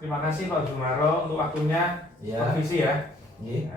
Terima kasih Pak Zumaro untuk waktunya. Ya. Permisi ya. Iya.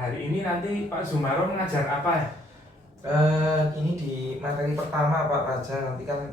Hari ini nanti Pak Zumaro mengajar apa ya? Ini di materi pertama Pak Raja, nanti kan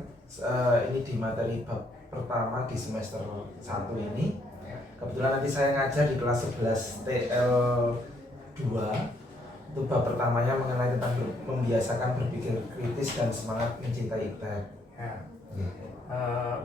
ini di materi bab pertama di semester 1 ini. Kebetulan nanti saya ngajar di kelas 11 TL2. Itu bab pertamanya mengenai tentang membiasakan berpikir kritis dan semangat mencintai IPTEK. Ya.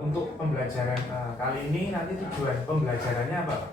Untuk pembelajaran kali ini nanti tujuan pembelajarannya apa Pak?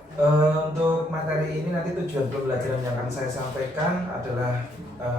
Untuk materi ini nanti tujuan pembelajaran yang akan saya sampaikan adalah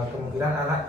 kemungkinan anak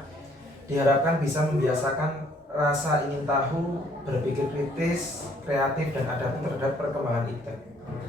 diharapkan bisa membiasakan rasa ingin tahu, berpikir kritis, kreatif, dan adaptif terhadap perkembangan IPTEK.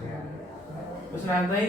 Ya. Terus nanti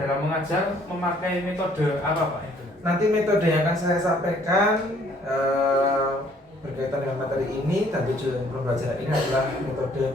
dalam mengajar memakai metode apa Pak itu? Nanti metode yang akan saya sampaikan berkaitan dengan materi ini dan tujuan pembelajaran ini adalah metode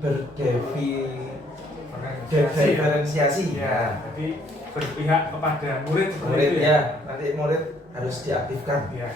berdiferensiasi. Ya, jadi berpihak kepada murid seperti Murid itu ya, nanti murid harus diaktifkan. Ya.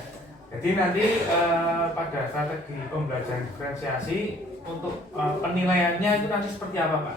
Jadi nanti pada strategi pembelajaran diferensiasi untuk penilaiannya itu nanti seperti apa Pak?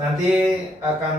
Nanti akan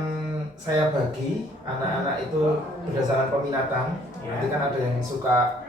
saya bagi anak-anak itu berdasarkan peminatan. Ya. Nanti kan ada yang suka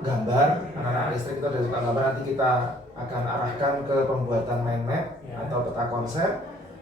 gambar, anak-anak listrik itu ada yang suka gambar. Nanti kita akan arahkan ke pembuatan mind map Ya. atau peta konsep.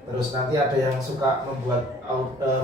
Terus nanti ada yang suka membuat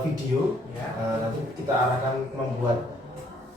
video. Ya. Nanti kita arahkan membuat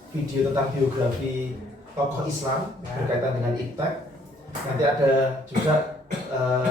video tentang biografi tokoh Islam Ya. berkaitan dengan IPTEK. Nanti ada juga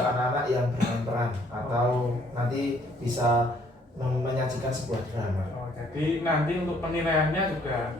anak-anak yang bermain peran atau nanti bisa menyajikan sebuah drama. Oh, jadi nanti untuk penilaiannya juga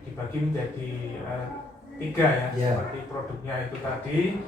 dibagi menjadi 3 ya, Ya. seperti produknya itu tadi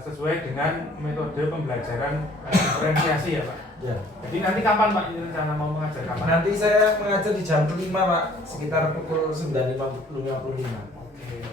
sesuai dengan metode pembelajaran diferensiasi ya Pak. Ya. Jadi nanti kapan Pak ini rencana mau mengajar kapan? Nanti saya mengajar di jam 5 Pak, sekitar pukul 9.55. Oke.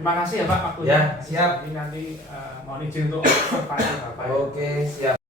Terima kasih ya Pak waktunya. Ya, siap. Ini nanti mohon izin untuk observasi Bapak. Ya. Oke, siap.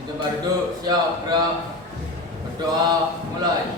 Kita berdua siap gerak, berdoa mulai.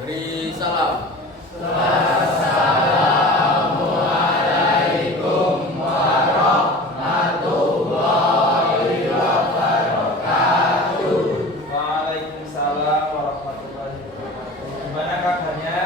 Beri salam. Waalaikumsalam warahmatullahi wabarakatuh. Gimana kabarnya?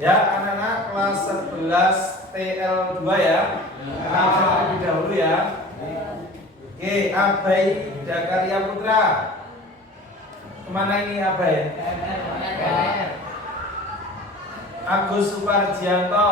Ya, anak-anak kelas 11 TL2 ya. Kenalkan terlebih dahulu ya. Oke, Abai Dakaria Putra. Kemana ini Abai? Agus Suparjianto.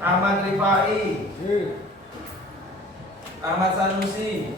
Ahmad Rifai. Ahmad Sanusi.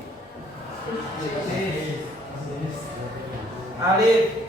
Alif.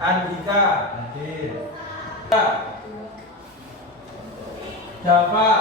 Andika. Dava.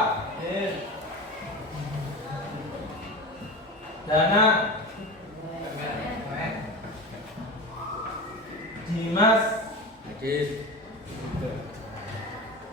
Dana. Dimas. Hadir.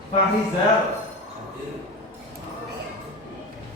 Fahrizal.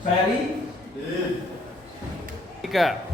Ferry. 3.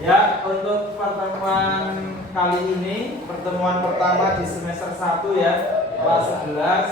Ya, untuk pertemuan kali ini, pertemuan pertama di semester 1 ya, kelas 11,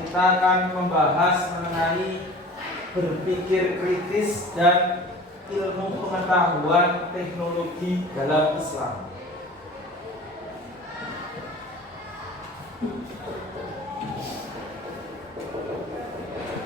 kita akan membahas mengenai berpikir kritis dan ilmu pengetahuan teknologi dalam Islam.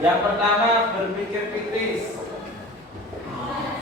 Yang pertama, berpikir kritis.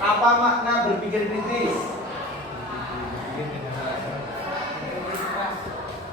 Apa makna berpikir kritis?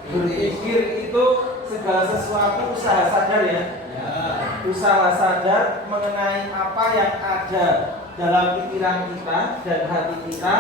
Berpikir itu segala sesuatu usaha sadar ya. Usaha sadar mengenai apa yang ada dalam pikiran kita dan hati kita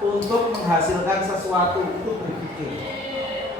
untuk menghasilkan sesuatu, itu berpikir.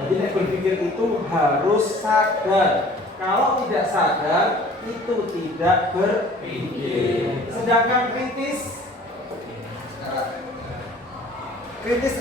Jadi berpikir itu harus sadar. Kalau tidak sadar, itu tidak berpikir. Sedangkan kritis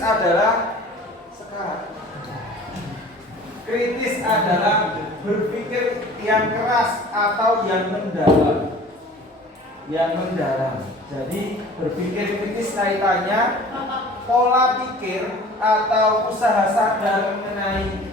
adalah sekarang. Kritis adalah berpikir yang keras atau yang mendalam. Jadi berpikir kritis kaitannya pola pikir atau usaha sadar mengenai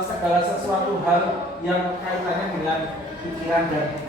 segala sesuatu hal yang kaitannya dengan pikiran dan hati.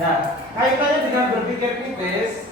Nah, kaitannya dengan berpikir kritis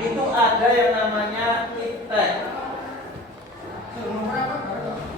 itu ada yang namanya iptek.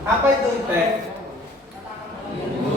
Apa itu iptek? Ilmu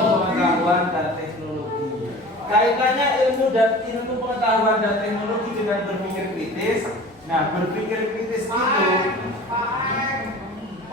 pengetahuan dan teknologi. Kaitannya ilmu pengetahuan dan teknologi dengan berpikir kritis. Nah, berpikir kritis itu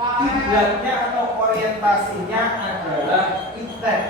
kiblatnya atau orientasinya adalah iptek.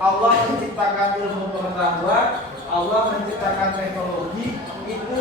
Allah menciptakan ilmu pengetahuan, Allah menciptakan teknologi, itu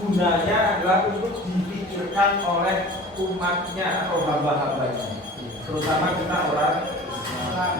gunanya adalah untuk dipikirkan oleh umatnya atau hamba-hambanya, terutama kita orang Islam.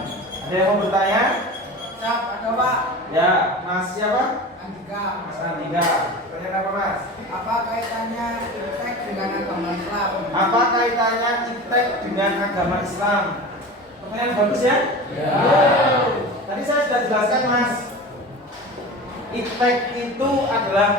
Ada yang mau bertanya? Siap, ada Pak. Ya, Mas siapa? Andika. Mas Andika. Pertanyaan apa Mas? Apa kaitannya iptek dengan agama Islam? Apa kaitannya iptek dengan agama Islam? Pertanyaan bagus ya? Ya. Tadi saya sudah jelaskan Mas. Iptek itu adalah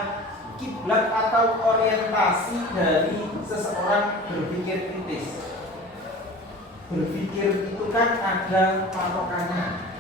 kiblat atau orientasi dari seseorang berpikir kritis. Berpikir itu kan ada patokannya.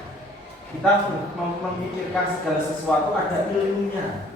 Kita memikirkan segala sesuatu ada ilmunya.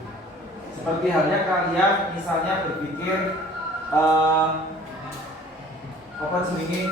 Seperti halnya kalian misalnya berpikir apa jenenge,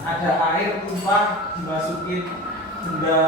ada air tumpah dimasukin benda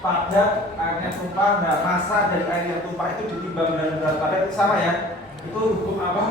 padat, airnya tumpah, nah massa dari air yang tumpah itu ditimbang dengan berat padat, itu sama ya? Itu hukum apa?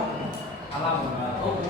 Alam. Oh,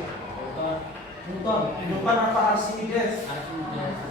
Newton apa Archimedes?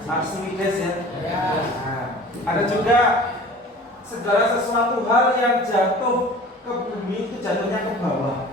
Archimedes ya? Ya. Nah, ada juga segala sesuatu hal yang jatuh ke bumi itu jatuhnya ke bawah.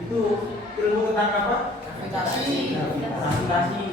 Itu ilmu tentang apa? Gravitasi. Gravitasi.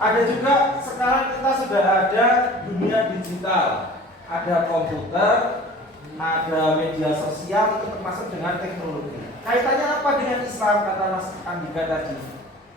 Ada juga sekarang kita sudah ada dunia digital, ada komputer, ada media sosial, itu termasuk dengan teknologi. Kaitannya apa dengan Islam, kata Mas Andika tadi?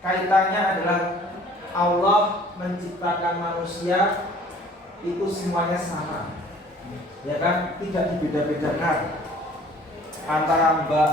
Kaitannya adalah Allah menciptakan manusia itu semuanya sama, ya kan? Tidak dibeda-bedakan antara Mbak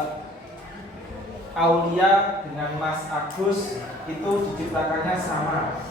Aulia dengan Mas Agus, itu diciptakannya sama.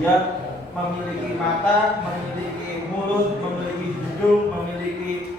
Dia memiliki mata, memiliki mulut, memiliki hidung, memiliki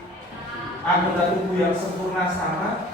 anggota tubuh yang sempurna sama,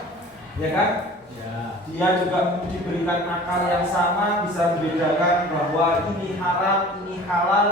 ya kan? Ya. Dia juga diberikan akal yang sama, bisa membedakan bahwa ini haram, ini halal,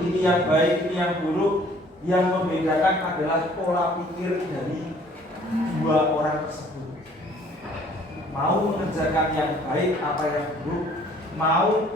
ini yang baik, ini yang buruk. Yang membedakan adalah pola pikir dari dua orang tersebut. Mau mengerjakan yang baik apa yang buruk, mau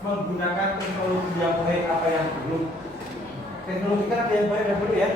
menggunakan teknologi yang baik apa yang buruk. Teknologi kan ada yang baik dan buruk ya.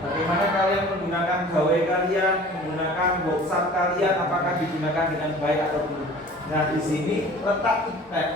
Bagaimana kalian menggunakan gawai kalian, menggunakan WhatsApp kalian, apakah digunakan dengan baik atau buruk? Nah, di sini letak iptek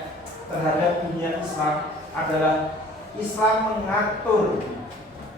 terhadap dunia Islam adalah Islam mengatur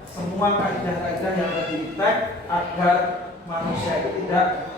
semua kaidah-kaidah yang ada di iptek agar manusia itu tidak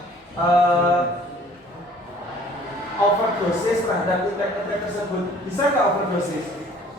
overdosis terhadap iptek-iptek tersebut. Bisa nggak overdosis?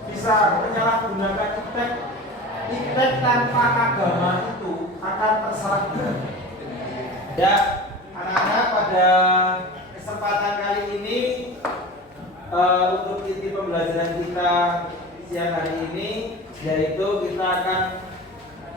Bisa menyalahgunakan iptek. Iptek tanpa agama itu akan tersalahgunakan. Ya, anak-anak, pada kesempatan kali ini untuk inti pembelajaran kita siang hari ini, yaitu kita akan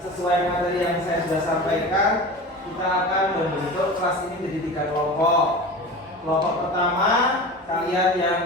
sesuai materi yang saya sudah sampaikan, kita akan membentuk kelas ini menjadi 3 kelompok. Kelompok pertama, kalian yang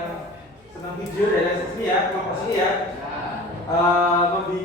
senang video dari sini ya, kelompok sini ya, membuat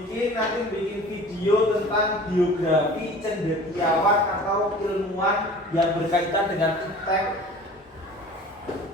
video tentang biografi cendekiawan atau ilmuwan yang berkaitan dengan iptek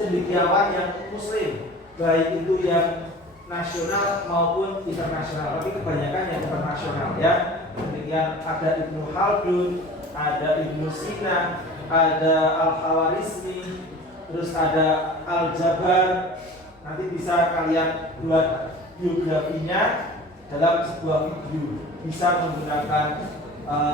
cendekiawan yang muslim, baik itu yang nasional maupun internasional, tapi kebanyakan yang internasional ya. Kemudian ada Ibnu Khaldun, ada Ibnu Sina, ada Al-Khawarizmi, terus ada Al-Jabar. Nanti bisa kalian buat biografinya dalam sebuah video, bisa menggunakan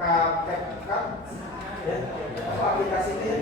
CapCut ya, aplikasi ini ya.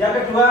Yang kedua,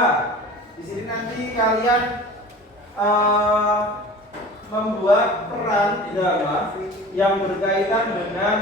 di sini nanti kalian membuat peran drama yang berkaitan dengan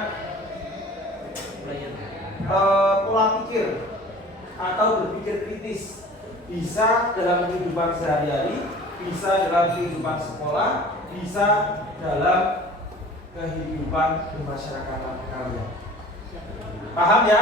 pola pikir atau berpikir kritis, bisa dalam kehidupan sehari-hari, bisa dalam kehidupan sekolah, bisa dalam kehidupan bermasyarakatan kalian. Paham ya?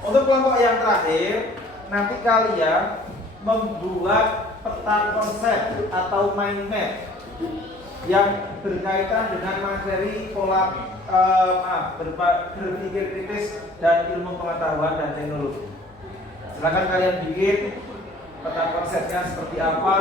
Untuk kelompok yang terakhir, nanti kalian membuat peta konsep atau mind map yang berkaitan dengan materi pola berpikir kritis dan ilmu pengetahuan dan teknologi. Silakan kalian bikin peta konsepnya seperti apa,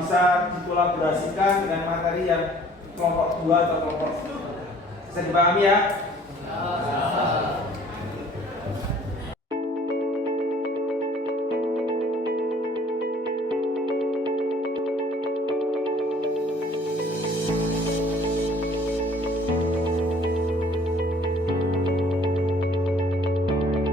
bisa dikolaborasikan dengan materi yang kelompok 2 atau kelompok 1. Bisa dipahami ya?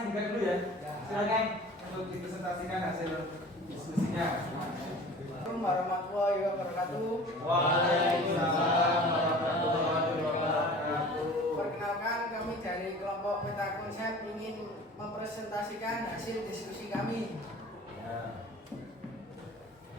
saya hentikan dulu ya. Silakan untuk dipresentasikan hasil diskusinya. Assalamualaikum warahmatullahi wabarakatuh. Waalaikumsalam warahmatullahi wabarakatuh. Perkenalkan, kami dari kelompok Peta Konsep ingin mempresentasikan hasil diskusi kami.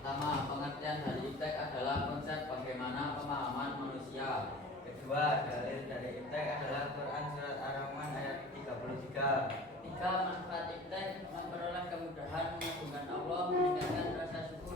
Pertama, pengertian dari IPTEK adalah konsep bagaimana pemahaman manusia. Kedua, dalil dari IPTEK adalah Quran Surat Ar-Rahman ayat 33. Tiga, manfaat IPTEK memperoleh kemudahan mengagungkan Allah, meningkatkan rasa syukur.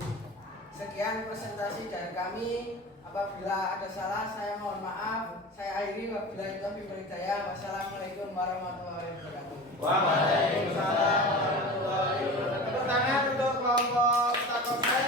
Sekian presentasi dari kami. Apabila ada salah, saya mohon maaf. Saya akhiri, wabillahi taufiq wal hidayah. Wassalamualaikum warahmatullahi wabarakatuh. Waalaikumsalam warahmatullahi wabarakatuh. Tepuk tangan untuk kelompok Peta Konsep.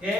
Oke,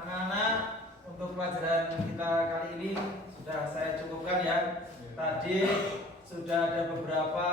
anak-anak, untuk pelajaran kita kali ini sudah saya cukupkan ya. Tadi sudah ada beberapa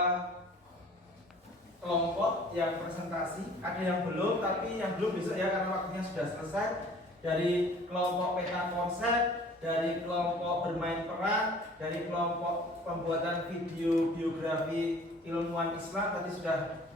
kelompok yang presentasi, ada yang belum, tapi yang belum besok ya karena waktunya sudah selesai. Dari kelompok Peta Konsep, dari kelompok bermain peran, dari kelompok pembuatan video biografi ilmuwan Islam tadi sudah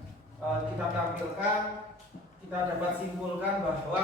kita tampilkan. Kita dapat simpulkan bahwa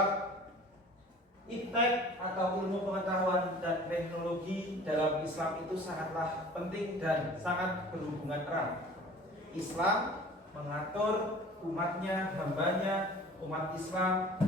IPTEK atau ilmu pengetahuan dan teknologi dalam Islam itu sangatlah penting dan sangat berhubungan erat. Islam mengatur umatnya, hambanya, umat Islam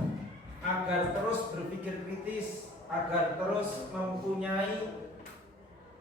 agar terus berpikir kritis, agar terus mempunyai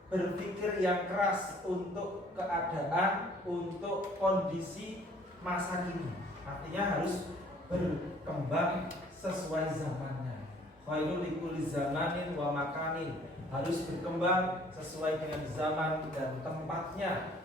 berpikir yang keras untuk keadaan, untuk kondisi masa kini. Artinya harus berkembang sesuai zamannya. Khairul likulli zamanin wa makanin, harus berkembang sesuai dengan zaman dan tempatnya.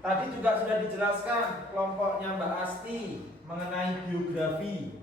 Tadi juga sudah dijelaskan kelompoknya Mbak Asti mengenai biografi.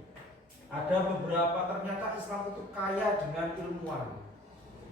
Ada beberapa, ternyata Islam itu kaya dengan ilmuwan.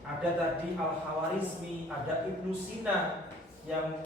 Ada tadi Al-Khawarizmi, ada Ibnu Sina yang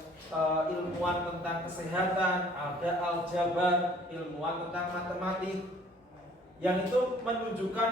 ilmuwan tentang kesehatan, ada Al-Jabar, ilmuwan tentang matematik. Yang itu menunjukkan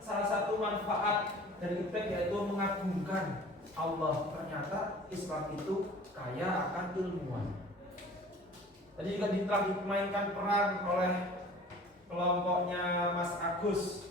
salah satu manfaat dari IPTEK yaitu mengagungkan Allah. Ternyata Islam itu kaya akan ilmuwan. Tadi juga telah dimainkan peran oleh kelompoknya Mas Agus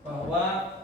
bahwa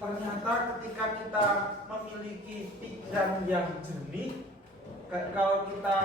ternyata ketika kita memiliki pikiran yang jernih, kalau kita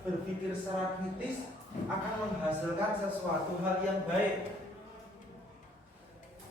berpikir secara kritis akan menghasilkan sesuatu hal yang baik.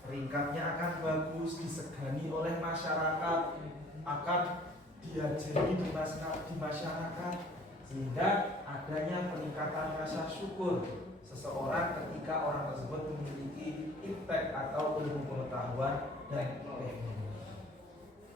Peringkatnya akan bagus, disegani oleh masyarakat, akan diajari di masyarakat, sehingga adanya peningkatan rasa syukur seseorang ketika orang tersebut memiliki IPTEK atau ilmu pengetahuan dan teknologi.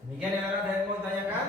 Demikian yang ada yang mau ditanyakan?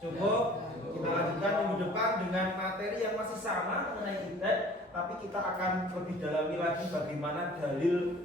Cukup. Kita lanjutkan minggu depan dengan materi yang masih sama mengenai IPTEK, tapi kita akan lebih dalami lagi bagaimana dalil.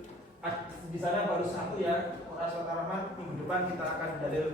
Di sana baru satu ya, Quran Surat Ar-Rahman. Minggu depan kita akan dalil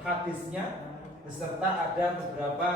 hadisnya beserta ada beberapa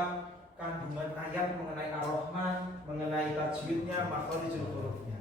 kandungan ayat mengenai Ar-Rahman, mengenai tajwidnya, makharijul hurufnya.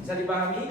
Bisa dipahami?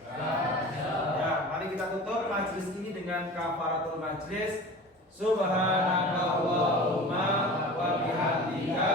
Ya, mari kita tutup majelis ini dengan kafaratul majelis. Subhanakallahumma wa bihamdika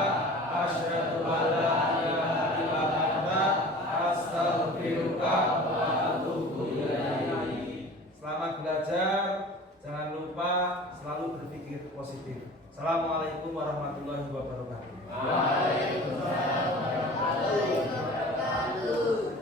asyhadu an la ilaha illa anta astaghfiruka wa atubu ilaik. Selamat belajar, jangan lupa selalu berpikir positif. Assalamualaikum warahmatullahi wabarakatuh. Waalaikumsalam warahmatullahi wabarakatuh.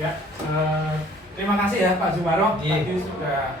Ya, terima kasih ya Pak Jumaroh. Iya. Tadi sudah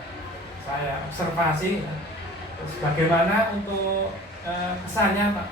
saya observasi. Terus bagaimana untuk kesannya Pak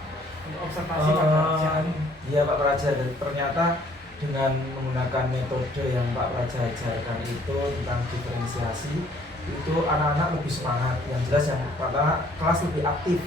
untuk observasi Pak Raja? Iya Pak Raja, ternyata dengan menggunakan metode yang Pak Raja ajarkan itu tentang diferensiasi, itu anak-anak lebih semangat. Yang jelas yang pertama kelas lebih aktif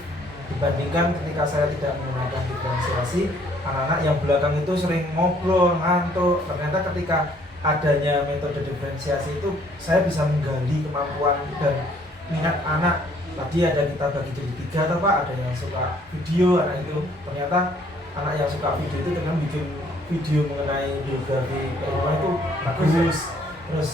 dibandingkan ketika saya tidak menggunakan diferensiasi. Anak-anak yang belakang itu sering ngobrol, ngantuk. Ternyata ketika adanya metode diferensiasi itu saya bisa menggali kemampuan dan minat anak. Tadi ada kita bagi jadi 3 atau Pak, ada yang suka video, anak itu ternyata anak yang suka video itu dengan bikin video mengenai biografi keilmuan itu bagus. Terus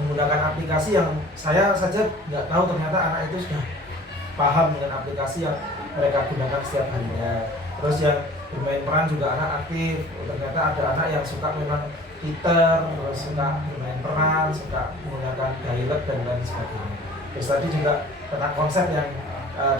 menggunakan aplikasi yang saya saja nggak tahu, ternyata anak itu sudah paham dengan aplikasi yang mereka gunakan setiap harinya. Terus yang bermain peran juga anak aktif, ternyata ada anak yang suka memang Twitter, terus suka bermain peran, suka menggunakan dialog dan lain sebagainya. Terus tadi juga tentang konsep yang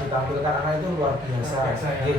ditampilkan anak itu luar biasa. Ya.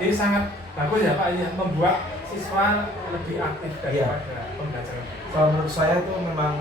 Jadi sangat bagus ya Pak, ya, membuat siswa lebih aktif daripada pembelajaran. Kalau menurut saya itu memang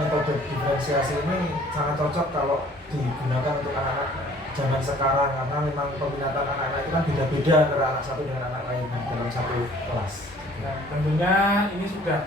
metode diferensiasi ini sangat cocok kalau digunakan untuk anak-anak zaman sekarang, karena memang peminatan anak-anak itu kan beda-beda antara anak satu dengan anak lain dalam satu kelas. Nah, tentunya ini sudah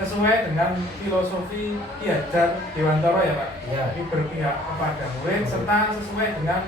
sesuai dengan filosofi Ki Hajar Dewantara ya Pak. Iya. Ini berpihak kepada murid serta sesuai dengan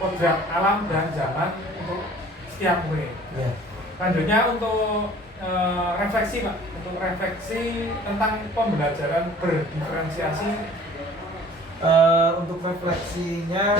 kodrat alam dan zaman untuk setiap murid. Iya. Selanjutnya untuk refleksi Pak, untuk refleksi tentang pembelajaran berdiferensiasi. Untuk refleksinya,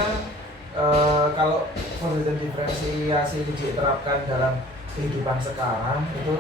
kalau pembelajaran diferensiasi itu diterapkan dalam kehidupan sekarang itu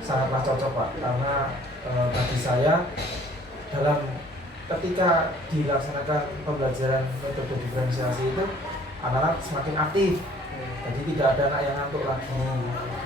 sangatlah cocok Pak, karena bagi saya dalam ketika dilaksanakan pembelajaran metode diferensiasi itu anak-anak semakin aktif, jadi tidak ada anak yang ngantuk lagi,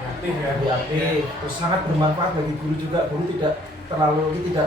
Aktif ya. lebih aktif, terus sangat bermanfaat bagi guru juga. Guru tidak terlalu tidak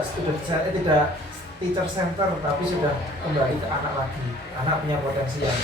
teacher center, tapi sudah kembali ke anak lagi. Anak punya potensi yang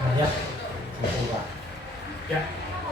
banyak, gitu Pak. Ya,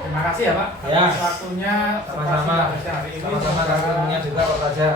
terima kasih ya Pak Ya. atas waktunya Sama-sama. hari ini. Sama-sama atas ilmunya juga Pak Raja.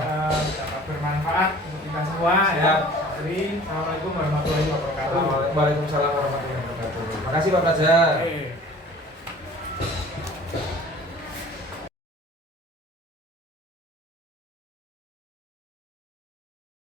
Dapat bermanfaat untuk kita semua ya. Siap. Jadi, assalamualaikum warahmatullahi wabarakatuh. Waalaikumsalam warahmatullahi wabarakatuh. Terima kasih Pak Raja. Oke.